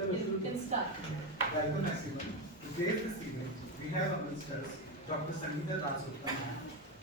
You can start. Welcome everyone. Today's this event, we have amongst us Dr. Sangeeta Dasgupta.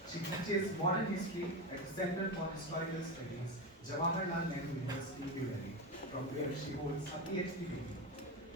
She teaches modern history at the Center for Historical Studies, Jawaharlal Nehru University, New Delhi, from where she holds a PhD degree.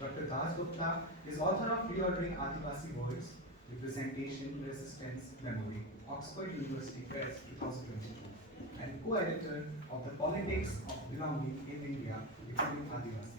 Dr. Dasgupta is author of Reordering Adivasi Words, Representation, Resistance, Memory, Oxford University Press 2022, and co-editor of the Politics of Belonging in India, Becoming Adivasi.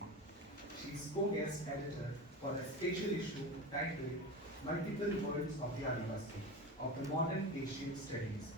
She is co-guest editor for a special issue titled Multiple Worlds of the Adivasi of the Modern Asian Studies.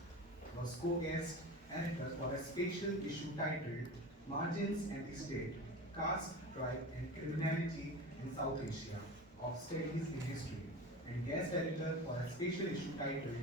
Was co-guest editor for a special issue titled Margins and the State, Caste, Tribe and Criminality in South Asia of Studies in History, and guest editor for a special issue titled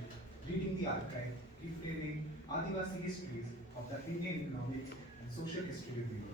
Reading the Archive, Reframing Adivasi Histories of the Indian Economic and Social History Review.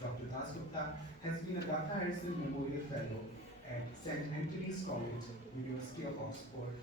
Dr. Dasgupta has been a Dr. Harrison Memorial Fellow at St. Anthony's College, University of Oxford,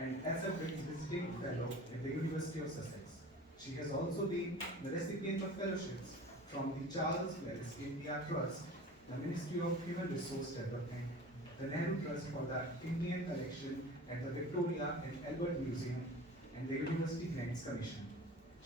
and as a visiting fellow at the University of Sussex. She has also been the recipient of fellowships from the Charles Wells India Trust, the Ministry of Human Resource Development, the Nehru Trust for the Indian Collection at the Victoria and Albert Museum, and the University Grants Commission.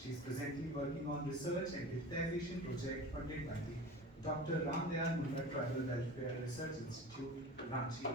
She is presently working on research and digitization project funded by the Dr. Ramdayal Munda Tribal Welfare Research Institute, Ranchi,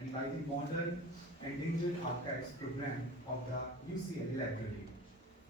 and by the Modern Endangered Archives Program of the UCLA Library.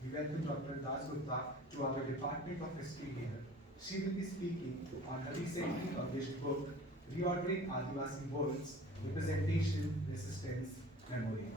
We welcome Dr. Dasgupta to our Department of History here. She will be speaking on her recently published book, Reordering Adivasi Worlds, Representation, Resistance, Memory.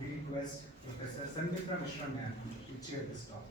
We request Professor Sangeeta Mishra ma'am to chair this talk.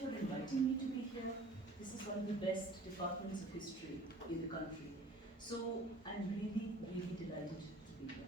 For inviting me to be here. This is one of the best departments of history in the country. So I'm really, really delighted to be here.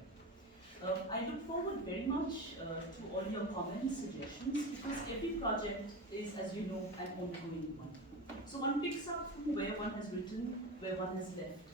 I look forward very much to all your comments, suggestions, because every project is, as you know, an ongoing one. So one picks up from where one has written, where one has left.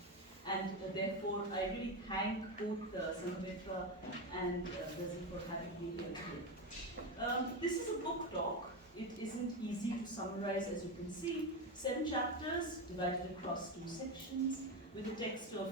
And therefore, I really thank both Sangeeta and Dazi for having me here today. This is a book talk. It isn't easy to summarize, as you can see. 7 chapters divided across 2 sections with a text of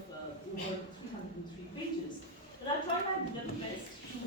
over 303 pages. But I'll try my level best to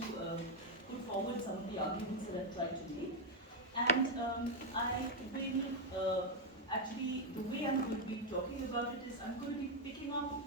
put forward some of the arguments that I've tried to make. And I will, actually, the way I'm going to be talking about it is I'm going to be picking up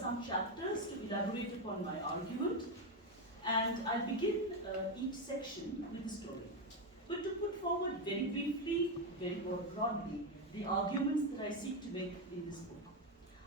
some chapters to elaborate upon my argument. And I'll begin each section with a story. But to put forward very briefly, very broadly, the arguments that I seek to make in this book.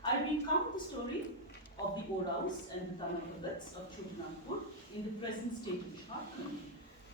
I recount the story of the Oraos and the Tanakabats of Chotanagpur in the present state of Jharkhand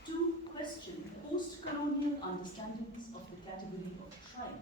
to question post-colonial understandings of the category of tribe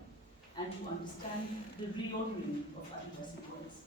and to understand the reordering of Adivasi words.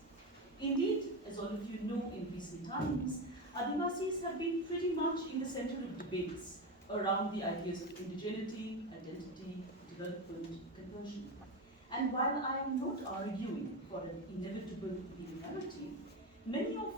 Indeed, as all of you know, in recent times, Adivasis have been pretty much in the center of debates around the ideas of indigeneity, identity, development, conversion. And while I am not arguing for an inevitable legality, many of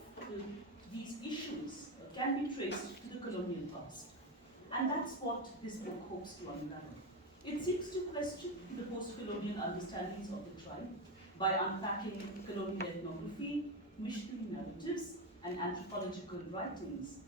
these issues can be traced to the colonial past. And that's what this book hopes to unravel. It seeks to question the post-colonial understandings of the tribe by unpacking colonial ethnography, missionary narratives, and anthropological writings.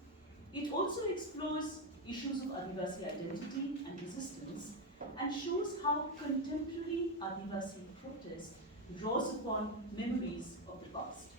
It also explores issues of Adivasi identity and resistance, and shows how contemporary Adivasi protest draws upon memories of the past.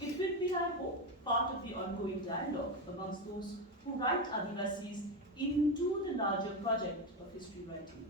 It will be, I hope, part of the ongoing dialogue amongst those who write Adivasis into the larger project of history writing.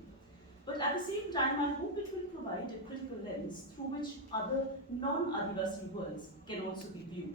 But at the same time, I hope it will provide a critical lens through which other non-Adivasi worlds can also be viewed.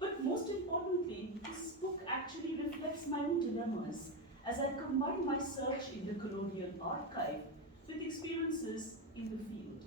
But most importantly, this book actually reflects my own dilemmas as I combine my search in the colonial archive with experiences in the field.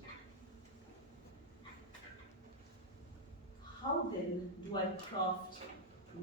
how then do I craft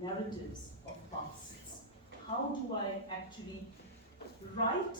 narratives of pasts? How do I actually write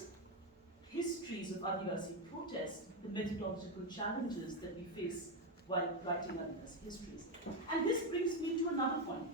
histories of Adivasi protest, the methodological challenges that we face while writing Adivasi histories? And this brings me to another point,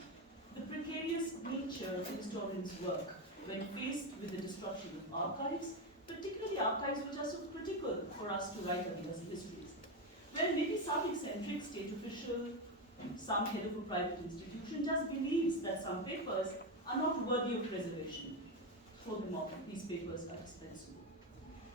the precarious nature of the historian's work when faced with the destruction of archives, particularly archives which are so critical for us to write Adivasi histories. Where maybe some eccentric state official, some head of a private institution just believes that some papers are not worthy of preservation. Throw them off, these papers are dispensable.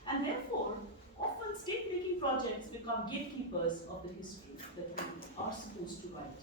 And therefore, often state-making projects become gatekeepers of the history that we are supposed to write.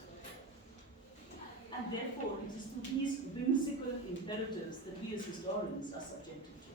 And therefore, it is to these whimsical imperatives that we as historians are subjected to.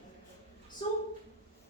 So,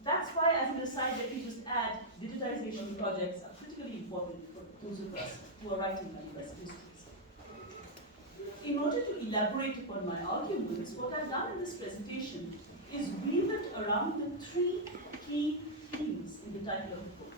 that's why, as an aside, let me just add, digitization projects are critically important for those of us who are writing Adivasi histories. In order to elaborate upon my arguments, what I've done in this presentation is weave it around the three key themes in the title of the book: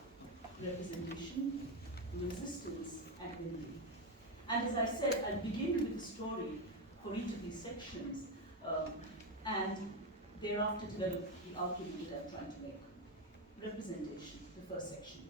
representation, resistance, and memory. And as I said, I'll begin with the story for each of these sections, and thereafter develop the argument that I'm trying to make. Representation, the first section.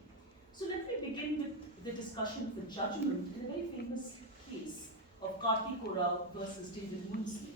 So let me begin with the discussion of the judgment in a very famous case of Kartik Orao versus David Moonsley.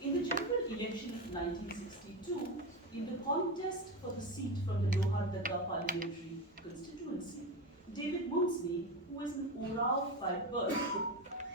In the general election of 1962, in the contest for the seat from the Lohardaga parliamentary constituency, David Moonsley, who was an Orao by birth,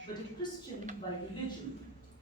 but a Christian by religion,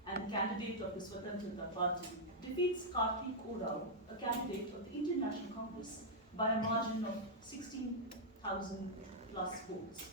and candidate of the Swatantrata Party, defeats Kartik Orao, a candidate of the Indian National Congress, by a margin of 16,000 plus votes.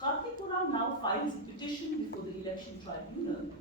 Kartik Orao now files a petition before the election tribunal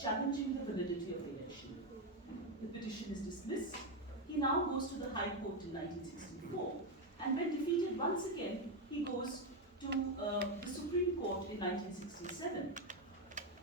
challenging the validity of the election. The petition is dismissed. He now goes to the High Court in 1964, and when defeated once again, he goes to the Supreme Court in 1967.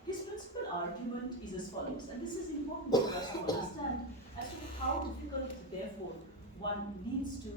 His principal argument is as follows, and this is important for us to understand as to how difficult, therefore, one needs to,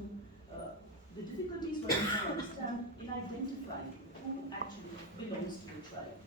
the difficulties one needs to understand in identifying who actually belongs to the tribe.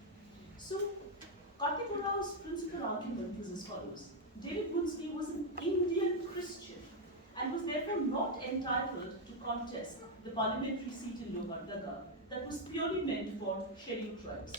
So, Kartik Orao's principal argument was as follows. David Moonsley was an Indian Christian and was therefore not entitled to contest the parliamentary seat in Lohardaga that was purely meant for scheduled tribes.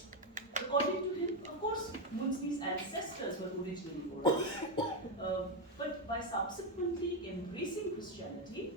According to him, of course, Moonsley's ancestors were originally Orals, but by subsequently embracing Christianity,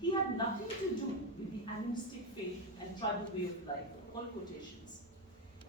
he had nothing to do with the animistic faith and tribal way of life, all quotations.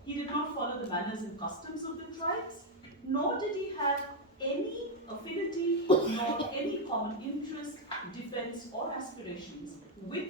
He did not follow the manners and customs of the tribes, nor did he have any affinity nor any common interest, defense, or aspirations with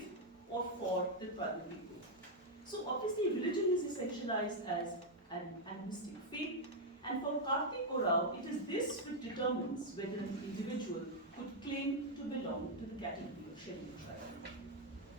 or for the tribal people. So obviously religion is essentialized as an animistic faith, and for Kartik Orao, it is this which determines whether an individual could claim to belong to the category of scheduled tribe.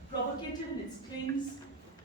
Provocative in its claims,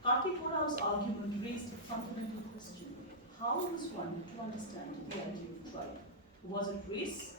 Kartik Orao's argument raised a fundamental question. How was one to understand the idea of tribe? Was it race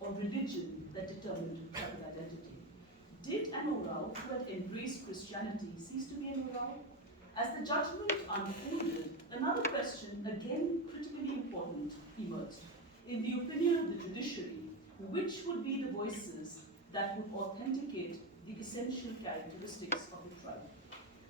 or religion that determined tribal identity? Did an Orao who had embraced Christianity cease to be an Orao? As the judgment unfolded, another question, again critically important, emerged. In the opinion of the judiciary, which would be the voices that would authenticate the essential characteristics of the tribe?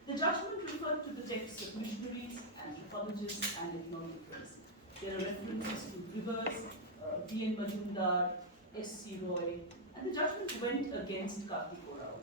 The judgment referred to the texts of missionaries, anthropologists, and ethnographers. There are references to Rivers, B.N. Majumdar, S.C. Roy, and the judgment went against Kartik Orao.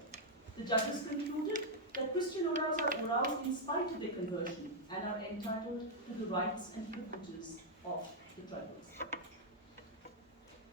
The judges concluded that Christian Oraos are Oraos in spite of their conversion and are entitled to the rights and privileges of the tribals.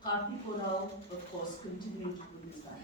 Kartik Orao, of course, continued with his battle.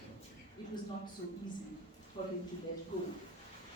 It was not so easy for him to let go.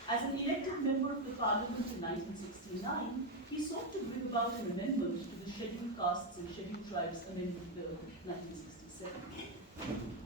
As an elected member of the parliament in 1969, he sought to bring about an amendment to the Scheduled Castes and Scheduled Tribes Amendment Bill 1967.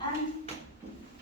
And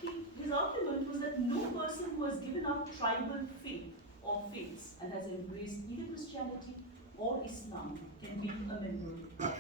his argument was that no person who has given up tribal faith or faiths and has embraced either Christianity or Islam can be a member of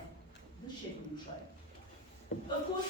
the scheduled tribe. Of course,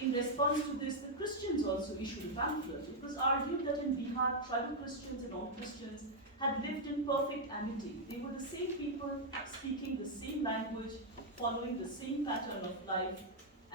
in response to this, the Christians also issued a pamphlet. It was argued that in Bihar, tribal Christians and non-Christians had lived in perfect amity. They were the same people speaking the same language, following the same pattern of life,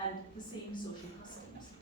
and the same social customs.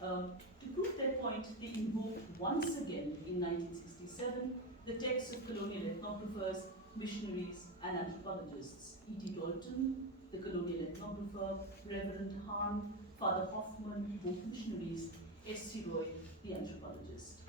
To prove their point, they invoked once again in 1967 the texts of colonial ethnographers, missionaries, and anthropologists. E.T. Dalton, the colonial ethnographer, Reverend Hahn, Father Hoffman, both missionaries, S.C. Roy, the anthropologist.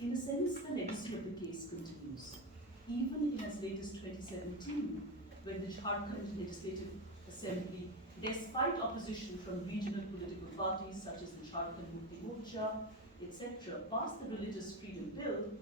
In a sense, the legacy of the case continues. Even in as late as 2017, when the Jharkhand Legislative Assembly, despite opposition from regional political parties such as the Jharkhand Mukti Morcha, etc., passed the Religious Freedom Bill,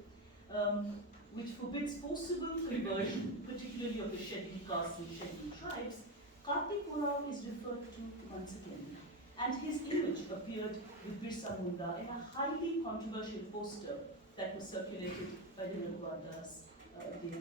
which forbids forcible conversion, particularly of the scheduled castes and scheduled tribes, Kartik Oraon is referred to once again, and his image appeared with Birsa Munda in a highly controversial poster that was circulated by the Raghunadas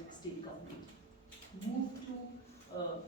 state government. Moved to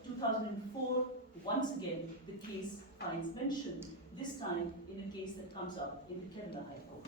2004, once again the case finds mention, this time in a case that comes up in the Kerala High Court.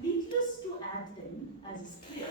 Needless to add then, as is clear,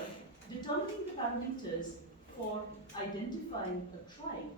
determining the parameters for identifying a tribe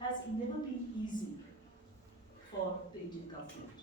has never been easy for the Indian government.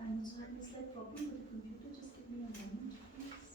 I'm also having a slight problem with the computer, just give me a moment, please.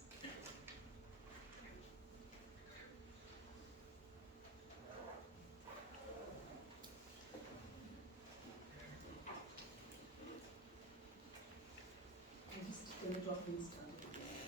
I'll just turn it off and start it again.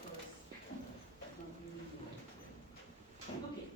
Because it's not really good. Okay.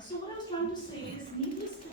So what I was trying to say is, needless to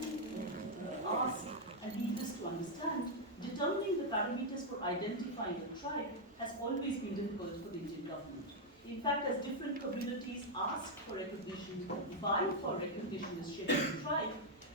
ask and needless to understand, determining the parameters for identifying a tribe has always been difficult for the Indian government. In fact, as different communities ask for recognition, vie for recognition as scheduled tribe,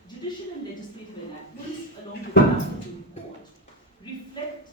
judicial and legislative enactments, along with the Supreme Court, reflect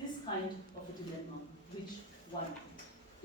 this kind of a dilemma which one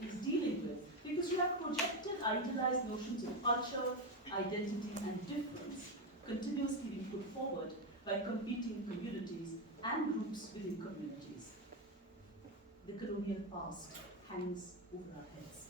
is dealing with. Because you have projected, idealized notions of culture, identity, and difference continuously being put forward by competing communities and groups within communities. The colonial past hangs over our heads.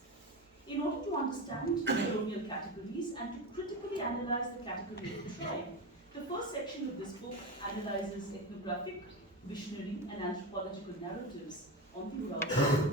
In order to understand colonial categories and to critically analyze the category of tribe, the first section of this book analyzes ethnographic, missionary, and anthropological narratives on the Urals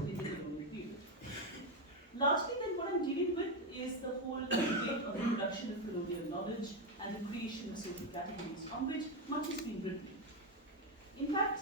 in the colonial period. Largely then what I'm dealing with is the whole debate of the production of colonial knowledge and the creation of social categories on which much has been written. In fact,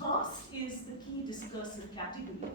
caste is the key discursive category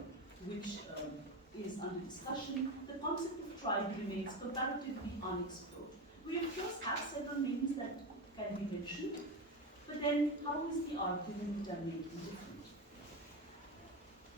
which is under discussion. The concept of tribe remains comparatively unexplored. We of course have several names that can be mentioned, but then how is the argument making different?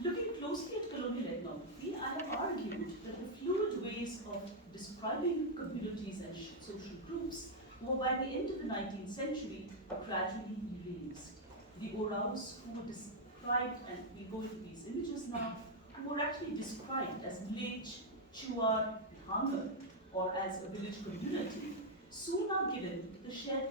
Looking closely at colonial ethnography, I have argued that the fluid ways of describing communities and social groups were by the end of the 19th century gradually erased. The Oraos who were described, and we go into these images now, who were actually described as village, Chuar, Hangar, or as a village community, soon are given the shared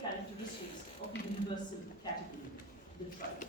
characteristics of a universal category, the tribe.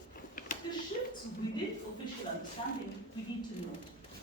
The shifts within official understanding, we need to know,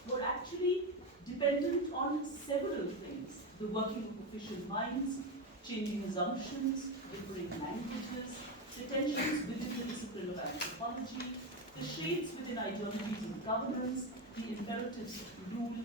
were actually dependent on several things: the working of official minds, changing assumptions, differing languages, the tensions within the discipline of anthropology, the shades within ideologies of governance, the imperatives of rule,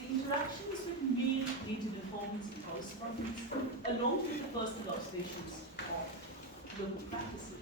the interactions with male native informants and correspondents, along with the personal observations of local practices.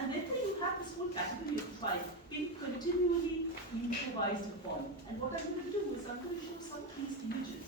And therefore you have this whole category of tribe being continually improvised upon. And what I'm going to do is I'm going to show some of these images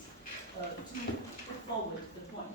to put forward the point.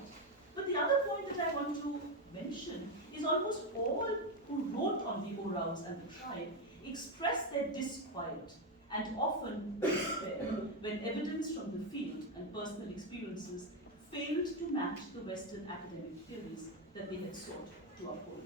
But the other point that I want to mention is almost all who wrote on the Oraos and the tribe expressed their disquiet and often despair when evidence from the field and personal experiences failed to match the Western academic theories that they had sought to uphold.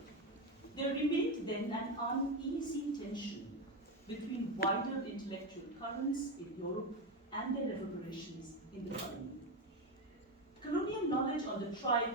There remained then an uneasy tension between wider intellectual currents in Europe and their reverberations in the colony. Colonial knowledge on the tribe,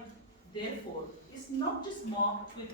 therefore, is not just marked with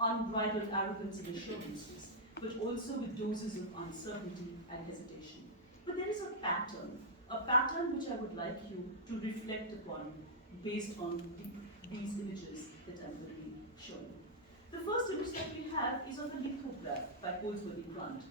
unbridled arrogance and assurances, but also with doses of uncertainty and hesitation. But there is a pattern which I would like you to reflect upon based on these images that I'm going to be showing. The first image that we have is of a lithograph by Goldsworthy Grant,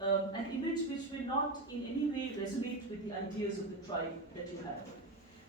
an image which will not in any way resonate with the ideas of the tribe that you have.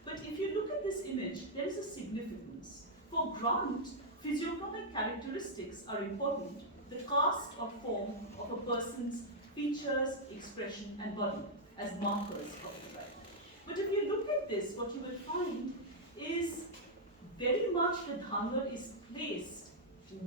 But if you look at this image, there is a significance. For Grant, physiognomic characteristics are important, the cast or form of a person's features, expression, and body as markers of the tribe. But if you look at this, what you will find is very much the Dhangar is placed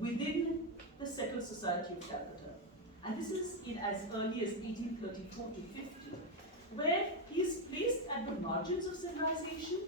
within the settled society of Calcutta. And this is in as early as 1834 to 50, where he is placed at the margins of civilization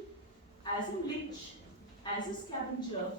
as a leech, as a scavenger,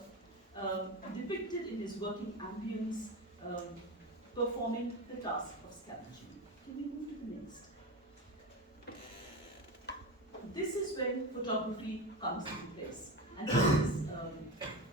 depicted in his working ambience, performing the task of scavenging. Can we move to the next? This is when photography comes into place. And this is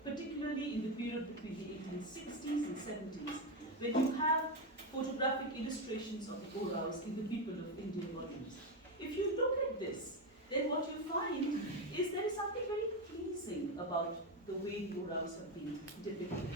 particularly in the period between the 1860s and 70s, when you have photographic illustrations of the Oraos in the people of Indian volumes. If you look at this, then what you find is there is something very pleasing about the way the Oraos have been depicted.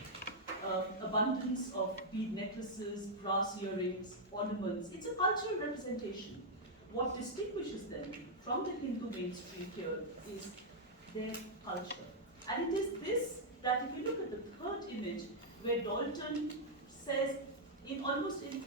Abundance of bead necklaces, brass earrings, ornaments. It's a cultural representation. What distinguishes them from the Hindu mainstream here is their culture. And it is this that if you look at the third image, where Dalton says, in almost in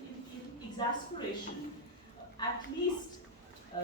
exasperation, at least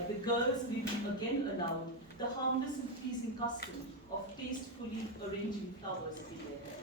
the girls will be again allowed the harmless and pleasing custom of tastefully arranging flowers in their hair.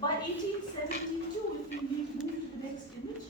By 1872, if we move to the next image,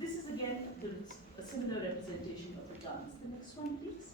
this is again a similar representation of the dance. The next one, please.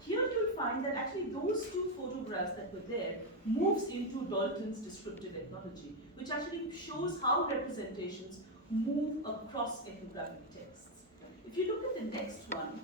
Here you'll find that actually those two photographs that were there moves into Dalton's descriptive ethnology, which actually shows how representations move across ethnographic texts. If you look at the next one,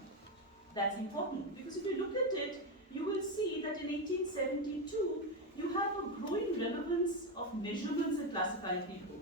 that's important, because if you look at it, you will see that in 1872, you have a growing relevance of measurements in classifying people,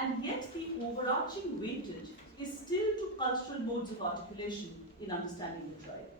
and yet the overarching weightage is still to cultural modes of articulation in understanding the tribe.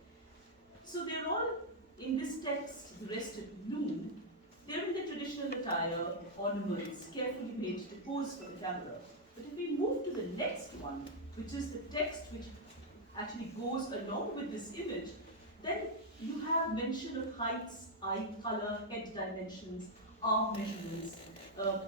So they're all, in this text, the rest at noon, they're in the traditional attire, ornaments, carefully made to pose for the camera. But if we move to the next one, which is the text which actually goes along with this image, then you have mention of heights, eye color, head dimensions, arm measurements.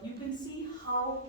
You can see how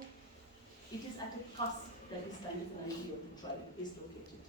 it is at a cusp that this kind of an idea of the tribe is located.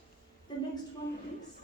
The next one, please.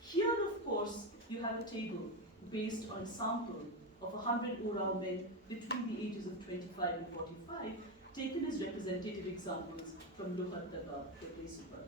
Here, of course, you have a table based on a sample of 100 Orao men between the ages of 25 and 45, taken as representative examples from Lohattaka, Tepesupa.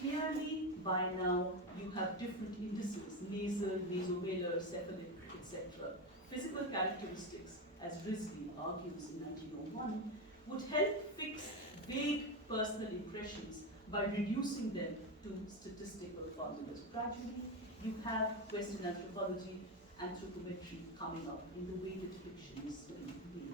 Clearly, by now, you have different indices, nasal, nasovelar, cephalic, etc. Physical characteristics, as Risley argues in 1901, would help fix vague personal impressions by reducing them to statistical formulas. Gradually, you have Western anthropology, anthropometry coming up in the way the depiction is made.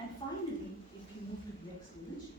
And finally, if you move to the next image,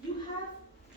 you have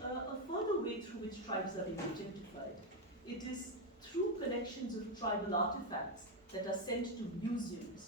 a further way through which tribes are being identified. It is through collections of tribal artifacts that are sent to museums,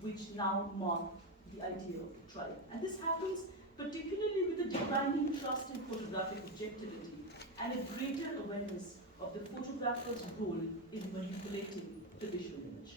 which now mark the idea of the tribe. And this happens particularly with a declining trust in photographic objectivity and a greater awareness of the photographer's role in manipulating the visual image.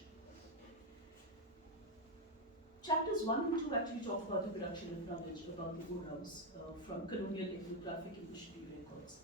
Chapters 1 and 2 actually talk about the production of knowledge about the Oraos from colonial ethnographic and missionary records.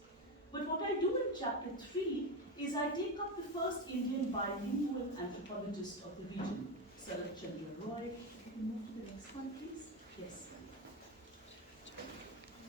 But what I do in chapter 3 is I take up the first Indian bilingual anthropologist of the region, Sarat Chandra Roy. If you can move to the next one, please. Yes.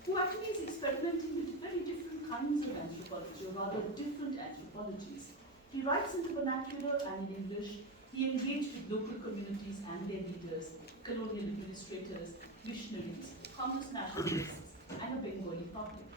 Who actually is experimenting with very different kinds of anthropology, or rather different anthropologies. He writes in the vernacular and in English. He engaged with local communities and their leaders, colonial administrators, missionaries, Congress nationalists, and a Bengali public.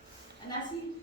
And as he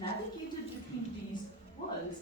navigated between these worlds,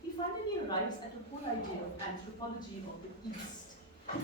he finally arrives at a whole idea of anthropology of the East,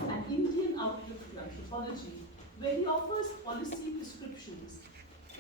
an Indian outlook to anthropology where he offers policy prescriptions,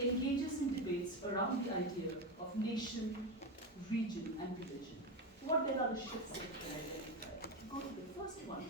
engages in debates around the idea of nation, region, and religion. What there are the shifts that can identify? Go to the first one.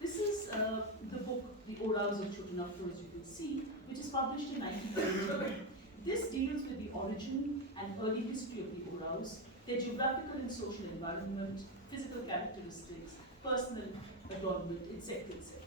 This is the book, The Orals of Chotanagpur, as you can see, which is published in 1922. This deals with the origin and early history of the Orals, their geographical and social environment, physical characteristics, personal adornment, etc., etc.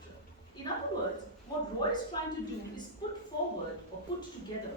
In other words, what Roy is trying to do is put forward or put together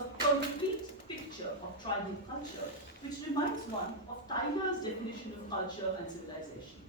a complete picture of tribal culture, which reminds one of Tyler's definition of culture and civilization.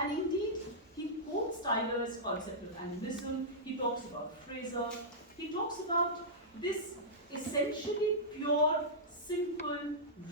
And indeed, he quotes Tyler's concept of animism, he talks about Fraser, he talks about this essentially pure, simple,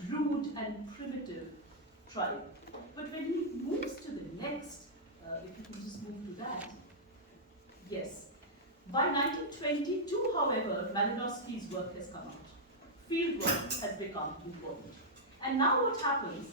rude, and primitive tribe. But when he moves to the next, if you can just move to that, yes. By 1922, however, Malinowski's work has come out. Field work has become important. And now what happens?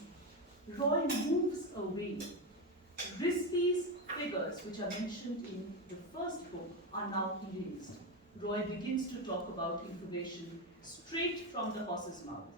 Roy moves away. Risley's figures, which are mentioned in the first book, are now erased. Roy begins to talk about information straight from the horse's mouth.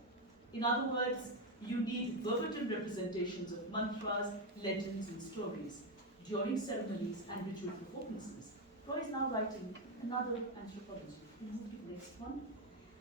In other words, you need verbatim representations of mantras, legends, and stories during ceremonies and ritual performances. Roy is now writing another anthropology. We'll move to the next one.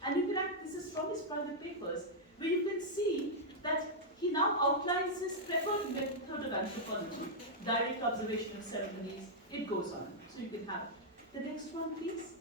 And in fact, this is from his private papers, where you can see that he now outlines his preferred method of anthropology, direct observation of ceremonies. It goes on. So you can have it. The next one, please.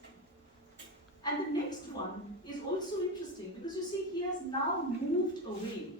And the next one is also interesting because you see he has now moved away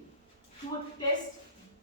to a test.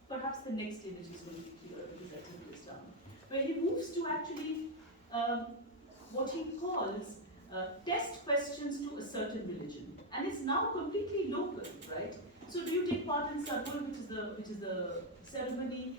Perhaps the next image is going to be clearer because I took this down. Where he moves to actually what he calls test questions to a certain religion. And it's now completely local, right? So do you take part in Sargur, which is the ceremony,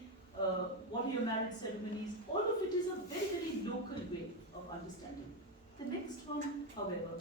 what are your marriage ceremonies? All of it is a very, very local way of understanding. The next one, however,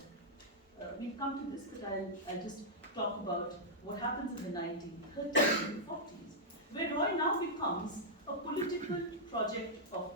we'll come to this, but I'll just talk about what happens in the 1930s and 40s, where Roy now becomes a political project of,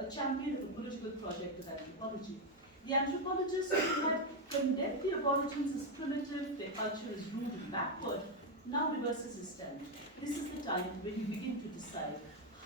a champion of a political project of anthropology. The anthropologists who had condemned the aborigines as primitive, their culture is rude and backward, now reverses his stand. This is the time when you begin to decide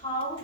how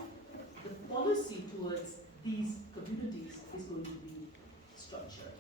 the policy towards these communities is going to be structured.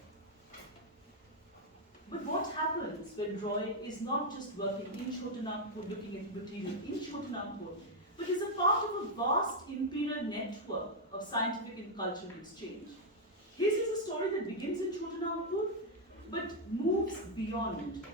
But what happens when Roy is not just working in Chotanagpur, looking at material in Chotanagpur, but is a part of a vast imperial network of scientific and cultural exchange? His is a story that begins in Chotanagpur, but moves beyond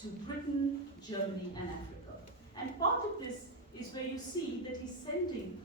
to Britain, Germany, and Africa. And part of this is where you see that he's sending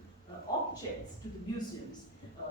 objects to the museums.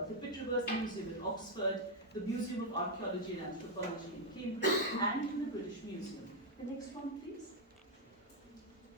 The Pitt-Rivers Museum in Oxford, the Museum of Archaeology and Anthropology in Cambridge, and to the British Museum. The next one, please.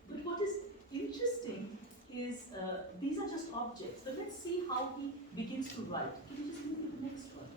But what is interesting is, these are just objects, but let's see how he begins to write. Can you just move to the next one?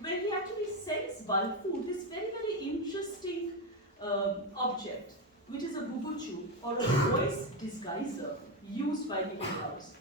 Where he actually sends Balfour this very, very interesting object, which is a bubuchu, or a voice disguiser, used by the Arabs.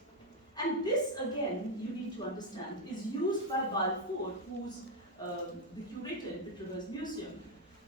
And this, again, you need to understand, is used by Balfour, who's the curator in Pitt-Rivers Museum,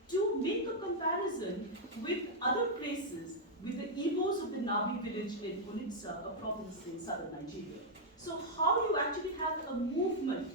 to make a comparison with other places, with the Igbos of the Nabi village in Onitsha, a province in southern Nigeria. So how you actually have a movement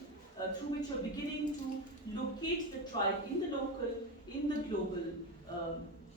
through which you're beginning to locate the tribe in the local, in the global,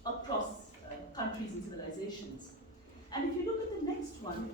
across countries and civilizations. And if you look at the next one,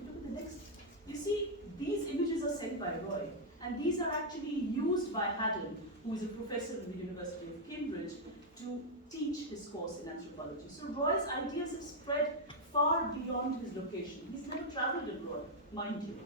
you see these images are sent by Roy, and these are actually used by Haddon, who is a professor at the University of Cambridge, to teach his course in anthropology. So Roy's ideas have spread far beyond his location. He's never traveled abroad, mind you,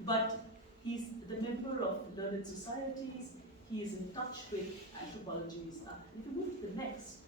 but he's the member of learned societies, he is in touch with anthropologies. If you move to the next,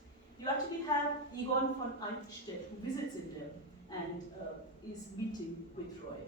you actually have Egon von Eichstätt, who visits India and is meeting with Roy.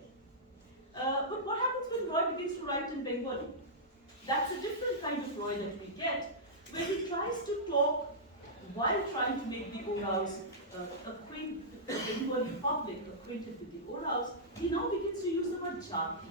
But what happens when Roy begins to write in Bengali? That's a different kind of Roy that we get, where he tries to talk while trying to make the Oraos acquaint the Bengali public acquainted with the Oraos. He now begins to use the word jati,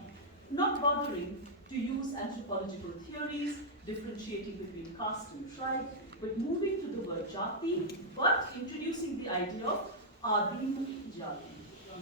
not bothering to use anthropological theories, differentiating between caste and tribe, but moving to the word jati, but introducing the idea of adim jati,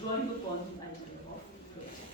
drawing upon the idea of creation.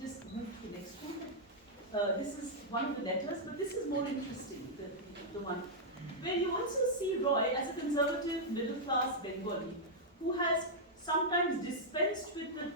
Just move to the next one. This is one of the letters, but this is more interesting, the one where you also see Roy as a conservative middle-class Bengali who has sometimes dispensed with the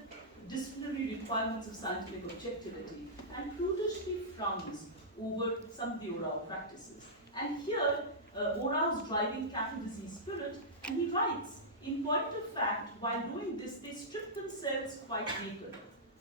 disciplinary requirements of scientific objectivity and prudishly frowns over some of the Orao practices. And here, Orao's driving cattle disease spirit, and he writes, in point of fact, while doing this, they stripped themselves quite naked.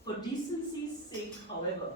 For decency's sake, however,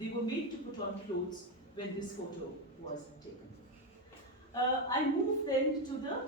they were made to put on clothes when this photo was taken. I move then to the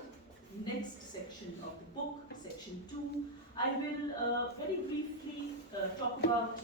next section of the book, section 2. I will very briefly talk about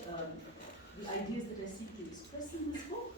the ideas that I seek to express in this book.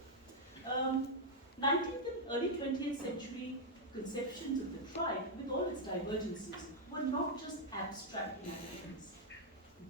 19th and early 20th century conceptions of the tribe, with all its divergences, were not just abstract imaginings.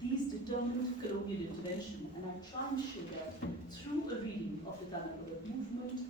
These determined colonial intervention, and I try and show that through a reading of the Tanakura movement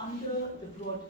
under the broad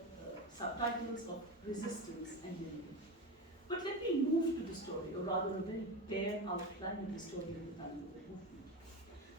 subtitles of resistance and unity. But let me move to the story, or rather a very bare outline of the story of the Tanakura movement.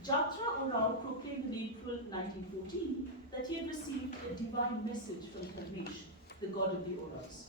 Jatra Orao proclaimed in April 1914 that he had received a divine message from Dharmesh, the god of the Oraos.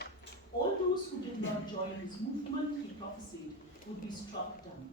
All those who did not join his movement, he prophesied, would be struck down.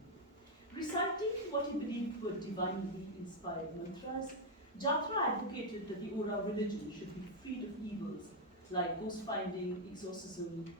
Reciting what he believed were divinely inspired mantras, Jatra advocated that the Ora religion should be freed of evils like ghost finding, exorcism,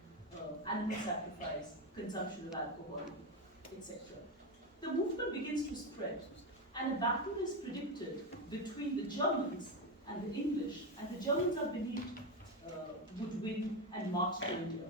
animal sacrifice, consumption of alcohol, etc. The movement begins to spread, and a battle is predicted between the Germans and the English, and the Germans are believed would win and march to India.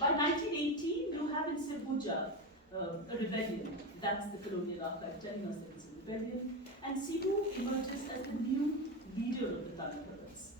By 1918, you have in Sirguja a rebellion. That's the colonial archive telling us that it's a rebellion. And Sibu emerges as the new leader of the Tanakaras.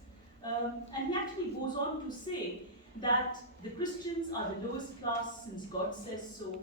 And he actually goes on to say that the Christians are the lowest class since God says so.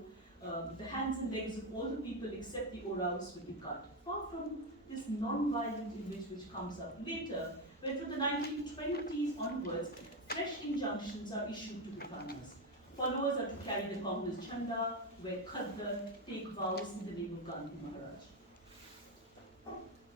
The hands and legs of all the people except the Oraos will be cut. Far from this non-violent image which comes up later, where from the 1920s onwards, fresh injunctions are issued to the Tanas. Followers are to carry the Congress chanda, wear khadra, take vows in the name of Gandhi Maharaj.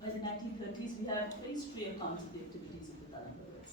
By the 1930s, we have very stray accounts of the activities of the Tanakaras.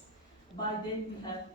By then, we have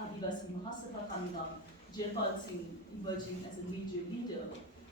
Adivasi Mahasabha coming up, Jaipal Singh emerging as a major leader,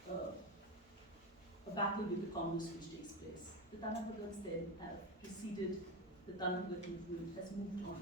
a battle with the Congress which takes place. The Tanakaras then have preceded, the Tanakara movement has moved on.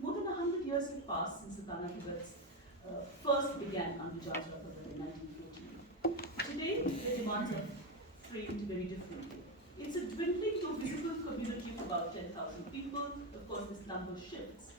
More than 100 years have passed since the Tanakaras first began under Jatra in 1914. Today, their demands are framed very differently. It's a dwindling to a visible community of about 10,000 people. Of course, this number shifts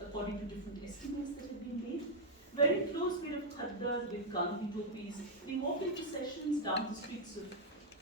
according to different estimates that have been made. Very close pair of khaddas with Gandhi topis. They walk in processions down the streets of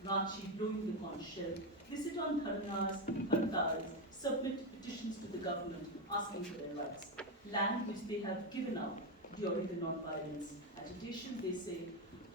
Ranchi, blowing the conch shell. They sit on dharnas, hartals, submit petitions to the government asking for their rights. Land which they have given up during the non-violence agitation, they say,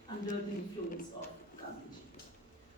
under the influence of Gandhiji.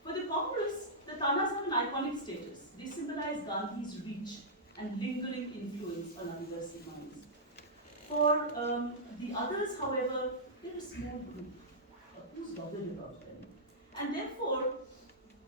For the Congress, the Tanas have an iconic status. They symbolize Gandhi's reach and lingering influence on Adivasi minds. For the others, however, they're a small group. Who's bothered about them? And therefore,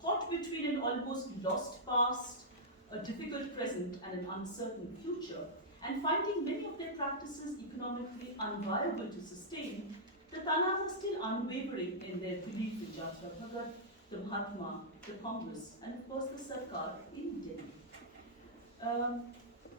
caught between an almost lost past, a difficult present, and an uncertain future, and finding many of their practices economically unviable to sustain, the Tanas are still unwavering in their belief in Jatra Bhagat, the Mahatma, the Congress, and of course the Sarkar in Delhi.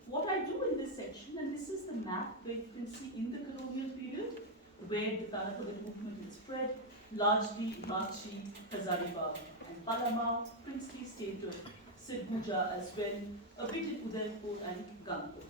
What I do in this section, and this is the map where you can see in the colonial period, where the Tanakura movement had spread, largely Ranchi, Hazaribagh, and Palamau, princely state of Sirguja as well, a bit in Udaipur and Ganpur.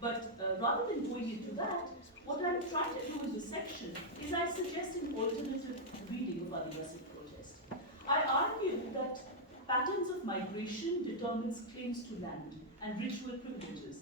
But rather than going into that, what I'm trying to do in this section is I suggest an alternative reading of Adivasi protest. I argue that patterns of migration determines claims to land and ritual privileges.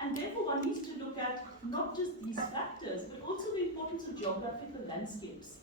And therefore one needs to look at not just these factors, but also the importance of geographical landscapes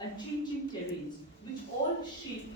and changing terrains, which all shape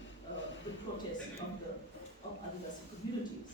the protest of Adivasi communities.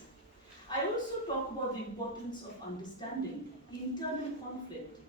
I also talk about the importance of understanding the internal conflict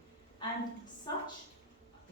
and such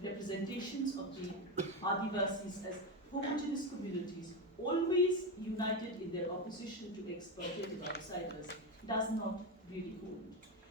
representations of the Adivasis as homogeneous communities, always united in their opposition to exploitative outsiders, does not really hold.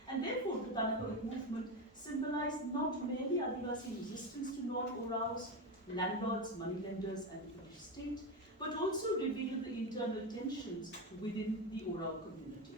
And therefore, the Tanakavat movement symbolized not merely Adivasi resistance to non-Oraos, landlords, moneylenders, and the British state, but also revealed the internal tensions within the Orao community.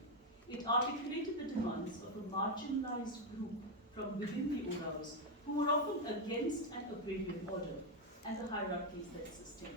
It articulated the demands of a marginalized group from within the Oraos who were often against an agrarian order and the hierarchies that sustained.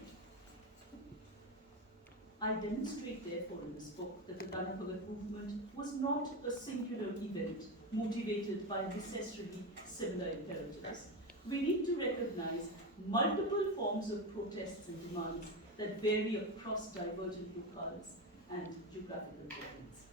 I demonstrate, therefore, in this book that the Tanakavat movement was not a singular event motivated by necessarily similar imperatives. We need to recognize multiple forms of protests and demands that vary across divergent locales and geographical terrains.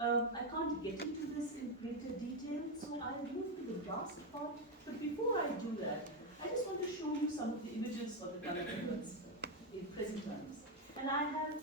I can't get into this in greater detail, so I'll move to the last part. But before I do that, I just want to show you some of the images of the Tanakavats in present times. And I have,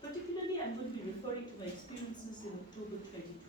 particularly, I'm going to be referring to my experiences in October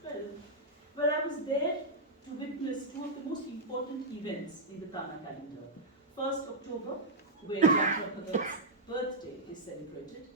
2012, where I was there to witness two of the most important events in the Tana calendar. 1st October, where Jatra Bhagat's birthday is celebrated.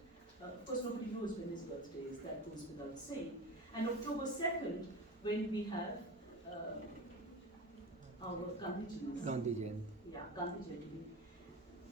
Of course, nobody knows when his birthday is, that goes without saying. And October 2nd, when we have our Gandhi Jayanti. Yeah, Gandhi Jayanti.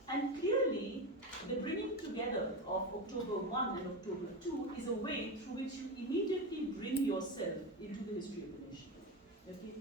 And clearly, the bringing together of October 1 and October 2 is a way through which you immediately bring yourself into the history of the nation. Okay?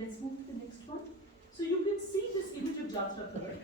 Let's move to the next one. So you can see this image of Jatra Bhagat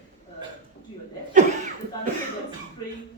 to your left, the Tanakavats praying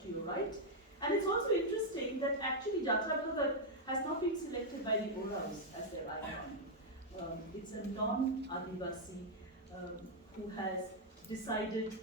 to your right. And it's also interesting that actually Jatra Bhagat has not been selected by the Oraos as their icon. It's a non-Adivasi who has decided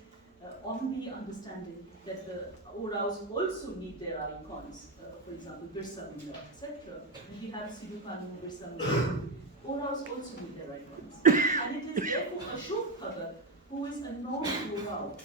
on the understanding that the Oraos also need their icons, for example, Birsa Munda, etc. We have Sidupanu, Birsa Munda. Oraos also need their icons. And it is therefore Ashok Bhagat, who is a non-Orao,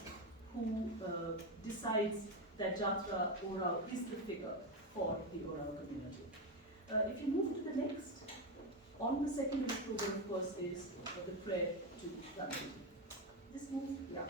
who decides that Jatra Orao is the figure for the Orao community. If you move to the next, on the 2nd of October, of course, is the prayer to Gandhi. This move, yeah.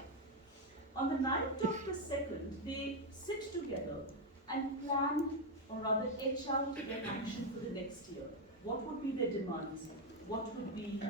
On the night of the 2nd, they sit together and plan, or rather etch out their action for the next year. What would be their demands? What would be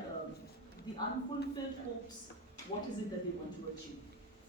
the unfulfilled hopes? What is it that they want to achieve?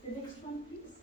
The next one, please.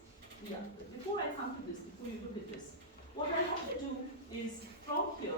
Yeah, before I come to this, before you look at this, what I want to do is, from here,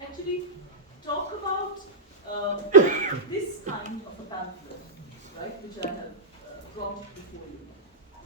actually talk about this kind of a pamphlet, right, which I have brought before you.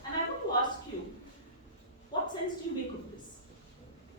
And I want to ask you, what sense do you make of this?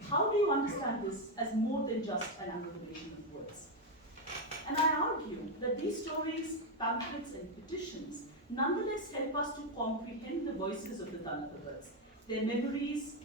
How do you understand this as more than just an amalgamation of words? And I argue that these stories, pamphlets, and petitions nonetheless help us to comprehend the voices of the Tanakavats, their memories,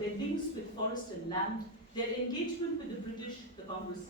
their links with forest and land, their engagement with the British, the Congress,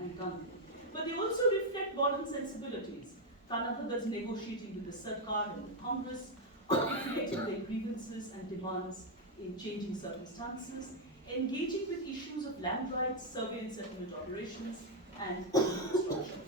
and Gandhi. But they also reflect modern sensibilities. Tanakavats negotiating with the Sarkar and the Congress, articulating their grievances and demands in changing circumstances, engaging with issues of land rights, survey and settlement operations, and construction.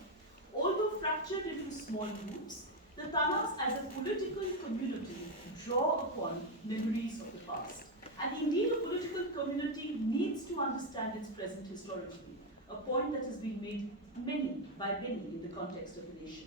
Although fractured into small groups, the Tanas as a political community draw upon memories of the past. And indeed, a political community needs to understand its present historically, a point that has been made by many in the context of the nation.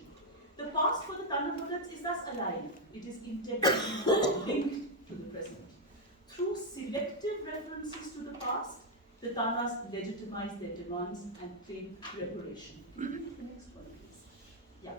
The past for the Tanakavats is thus alive. It is integrally linked to the present. Through selective references to the past, the Tanas legitimize their demands and claim reparation. The next one, please. Yeah.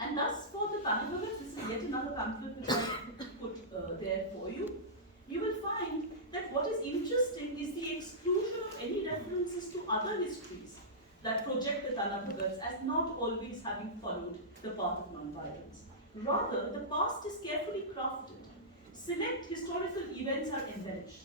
And thus, for the Tanakavats, this is yet another pamphlet which I put there for you. You will find that what is interesting is the exclusion of any references to other histories that project the Tanakavats as not always having followed the path of non-violence. Rather, the past is carefully crafted. Select historical events are embellished.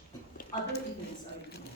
Other events are ignored.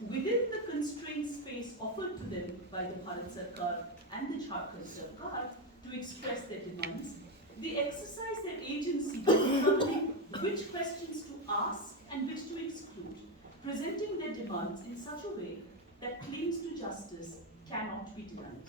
Within the constrained space offered to them by the Bharat Sarkar and the Jharkhand Sarkar to express their demands, They exercise their agency by determining which questions to ask and which to exclude, presenting their demands in such a way that claims to justice cannot be denied.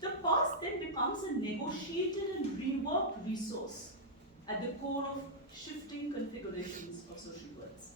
The past then becomes a negotiated and reworked resource at the core of shifting configurations of social worlds.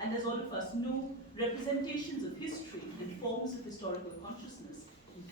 And as all of us know, representations of history and forms of historical consciousness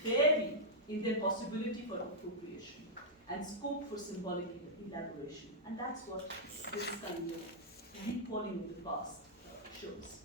vary in their possibility for appropriation and scope for symbolic elaboration. And that's what this kind of recalling of the past shows.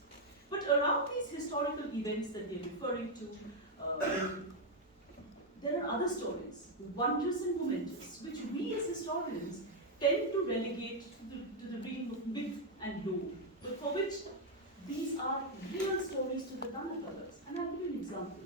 But around these historical events that we are referring to, there are other stories, wondrous and momentous, which we as historians tend to relegate to the realm of myth and lore, but for which these are real stories to the Tanapagas. And I'll give you an example.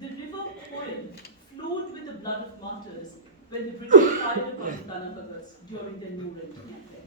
The river Koil flowed with the blood of martyrs when the British fired upon the Tanapagas during their New Rent campaign.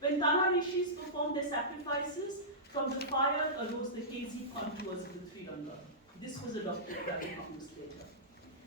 When Tana Rishis performed their sacrifices, from the fire arose the hazy contours of the Triranga. This was adopted by the years later.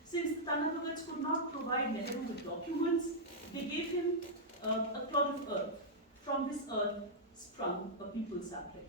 Since the Tanapagats could not provide Nehru with documents, they gave him a clod of earth. From this earth sprung a people sapling.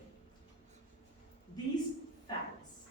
These facts,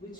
which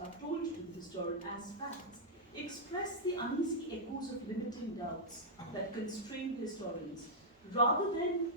are told to the historian as facts, express the uneasy echoes of limiting doubts that constrain historians, rather than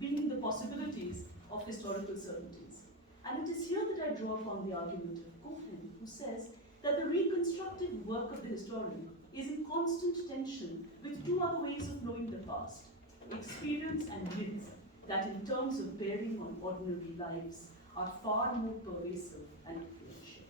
being the possibilities of historical certainties. And it is here that I draw upon the argument of Cohen, who says that the reconstructive work of the historian is in constant tension with two other ways of knowing the past, experience and myth, that in terms of bearing on ordinary lives are far more pervasive and influential.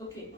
Okay,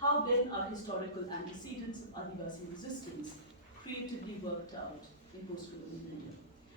how then are historical antecedents of Adivasi resistance creatively worked out in post-colonial India?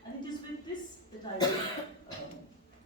And it is with this that I will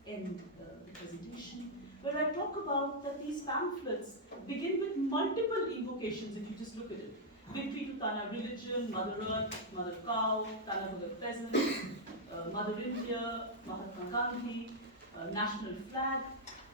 end the presentation, where I talk about that these pamphlets begin with multiple invocations, if you just look at it. Victory to Tana religion, Mother Earth, Mother Cow, Tanapaga peasants, Mother India, Mahatma Gandhi, national flag.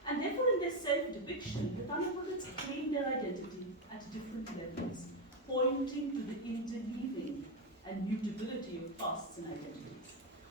And therefore in their self-depiction, the Tanapagats claim their identity at different levels, pointing to the interleaving and mutability of pasts and identities.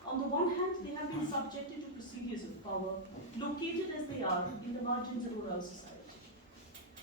On the one hand, they have been subjected to procedures of power, located as they are in the margins of oral society,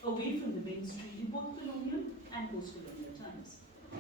away from the mainstream in both colonial and post-colonial times.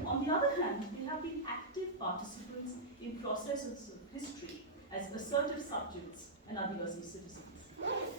On the other hand, they have been active participants in processes of history as assertive subjects and Adivasi citizens.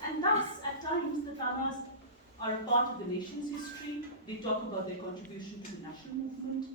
And thus, at times, the Tanas are a part of the nation's history. They talk about their contribution to the national movement.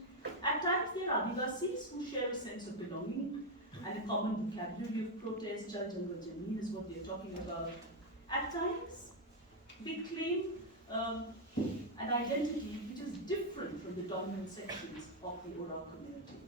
At times, they are Adivasis who share a sense of belonging and a common vocabulary of protest. Jal Jangal Jameen is what they are talking about. At times, they claim an identity which is different from the dominant sections of the Oral community.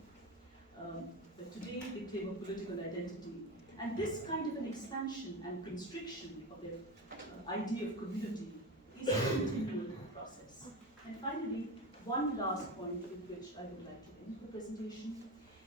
But today, they claim a political identity. And this kind of an expansion and constriction of their idea of community is a continual process. And finally, one last point with which I would like to end the presentation.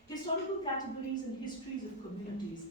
Historical categories and histories of communities